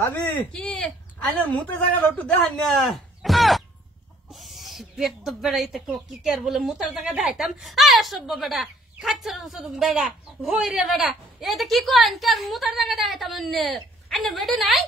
ভাবি কি আইনের মুতে জায়গাটা একটু দেখান না। পেট তো বেড়াইতে কি কার বলে মুতার জায়গা দেখাইতাম। আয় সব বেড়া খাচ্ছর বেড়া হই রে বেড়া এটা কি কোন কার মুতার জায়গা দেখাইতাম আন্নের বেডে নাই।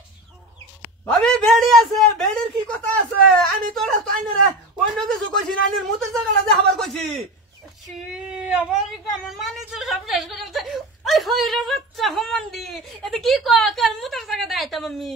ভাবি বেড়ি আছে, বেড়ির কি কথা আছে? আমি তোরা তো আইনের অন্য কিছু কইছি না, আইনের মুতের জায়গাটা দেখাবার কইছি। ছি আমার আমার মানে তো সব শেষ করে দিতে। ওই হই রে বাচ্চা হমন্দি এটা কি কয় কার মুতার জায়গা দেখাইতাম আমি।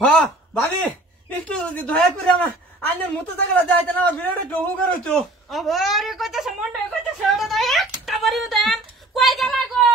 হ্যাঁ ভাবি একটু যদি দয়া করে আমার আইনের মুতের জায়গাটা দেখাইতে না, আমার বিরাট একটু উপকার হইতো। আবার কইতে সম্বন্ধ কইতে সেটা তো একটা বাড়ি উঠাম কই গেলা গো।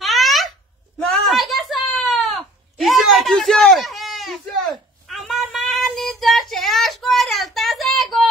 হ্যাঁ না কই গেছো? কিসে কিসে কিসে আমার মা নিজে শেষ করে তাজে গো।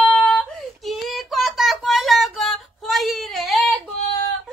কি কথা কইল গো হই রে গো।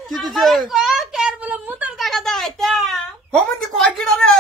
কি দিছে? আমার কের বলে মুতার জায়গা দেখাইতাম। হোমন্দি কয় কিনা রে?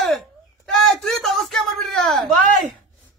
এই তুই তো আজকে আমার বিড়ি রে ভাই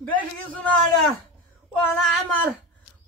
বেশি কিছু না রে। ওরা আমার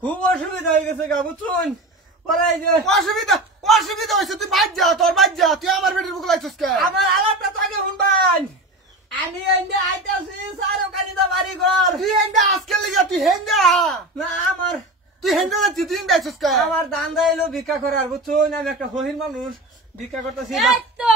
খুব অসুবিধা হয়ে গেছে গা বুঝছুন। ওরা এই যে অসুবিধা অসুবিধা হয়েছে, তুই বাদ যা, তোর বাদ যা, তুই আমার বেটির বুক লাগছিস কে? আমার আলাপটা তো আগে শুনবেন। আমি এনে আইতাছি সারো কানিদা বাড়ি ঘর। তুই হেন্দা আজকে লিগা তুই হেন্দা না আমার তুই হেন্দা যাচ্ছিস, তুই হেন্দা আইছিস কে? আমার দান্দা এলো ভিক্ষা করার বুঝছুন। আমি একটা হহির মানুষ, ভিক্ষা করতেছি। এই তো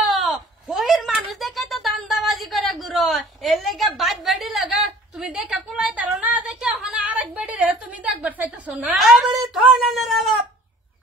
হইর মানুষ দেখে তো দান্দাবাজি করে ঘুরো। এর লেগে বাদ বেডি লাগা তুমি দেখা কুলাই তারো না দেখে ওখানে আরেক বেডি রে তুমি দেখবার চাইতেছো না। আমি থনানের আলাপ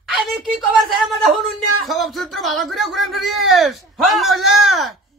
আমি কি কবার চাই আমার শুনুন না। স্বভাব চরিত্র ভালো করে ঘুরে বেরিয়েস হ্যাঁ। নইলে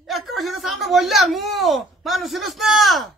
একেবারে সাথে সামনে বললে আর মু মানুষ ছিলিস না।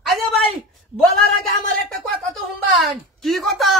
আরে ভাই বলার আগে আমার একটা কথা তো শুনবেন। কি কথা?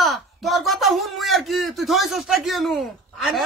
তোর কথা শুন মুই আর কি, তুই থইছস টা কি নু? আমি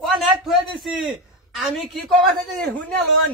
অনেক থয়ে দিছি। আমি কি কবার চাই শুনলেন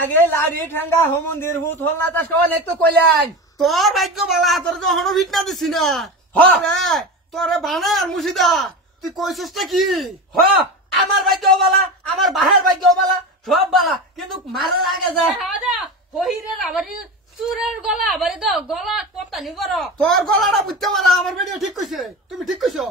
আগে লাড়ি ঠান্ডা মন্দির ভূত হল না তাস অনেক তো কইলেন। তোর ভাগ্য বালা, তোর তো হনো ভিট না দিছি না। হ্যাঁ। রে তোরে বানা আর মুর্শিদা তুই কইছস টা কি? হ আমার ভাগ্য বালা, আমার বাহার ভাগ্য বালা, সব বালা, কিন্তু মারার আগে যায়। হইরের আবারই চুরের গলা আবারই তো গলা কর্তা নি বড়। তোর গলাটা বুঝতে মারা আমার বেটি ঠিক কইছে, তুমি ঠিক কইছো।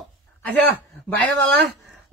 আচ্ছা ভাই বালা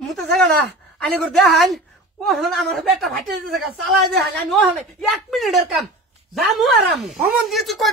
মুতে জায়গাটা আনি করে দেখান। ও হল আমার বেটা ভাইতে দিতে চালাই দেখান। আমি ও হলে 1 মিনিটের কাম যামু আর আমু। অমন দিয়ে তুই কই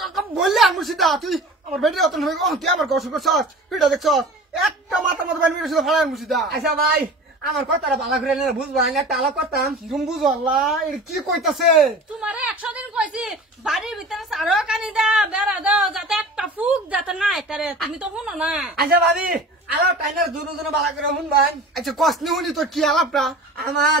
বললে আর মুর্শিদা তুই আমার বেটি অতন হই ও তুই আমার কষ্ট করছস, পিটা দেখছস একটা মাথা মাথা বানি মেরে শুধু ফাড়ায় মুর্শিদা। আচ্ছা ভাই আমার কথাটা ভালো করে নিলে বুঝবো। আমি একটা আলাপ করতাম। কিরম বুঝো আল্লাহ এটা কি কইতাছে? তোমারে 100 দিন কইছি বাড়ির ভিতরে সারো কানি দা বেড়া দাও যাতে একটা ফুক যাতে না এটারে তুমি তো শুনো না। আচ্ছা ভাবি আলাপ টাইনার দুজন ভালো করে শুনবেন। আচ্ছা কসনি শুনি তোর কি আলাপটা? আমার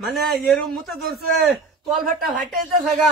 মানে এরম মুতে ধরছে তল ভেটটা ভাইটাইতে থাকা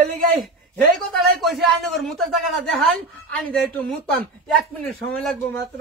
এলিগাই সেই কথাটাই কইছে। আইন মুতের জায়গাটা দেখান আমি যাই একটু মুত পাম। 1 মিনিট সময় লাগবে মাত্র।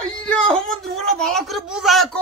আইয়ো সমুদ্র বলা ভালো করে বুঝায় ক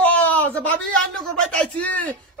যে ভাবি আইন করবাই তাইছি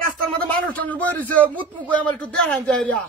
রাস্তার মধ্যে মানুষ টানুষ বই রইছে মুত মুখ আমার একটু দেখান যায় রিয়া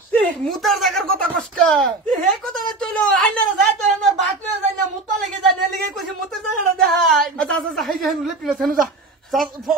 মুতের জায়গার কথা কসকে সেই কথাটা তুইলো আইনারা যায় তো আমার বাত না যায় না মুতা লেগে যায় এলিগাই কইছে মুতের জায়গাটা দেখান। আচ্ছা আচ্ছা হাই যে হেনু লেপিলে হেনু যা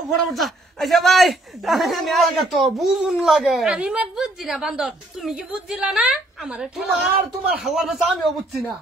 ফটাফট যা। আচ্ছা ভাই আমি লাগে তো বুঝুন লাগে। আমি মাত বুঝছি না বান্দর তুমি কি বুঝছিলা না আমার তোমার হাল্লার বেচা আমিও বুঝছি না।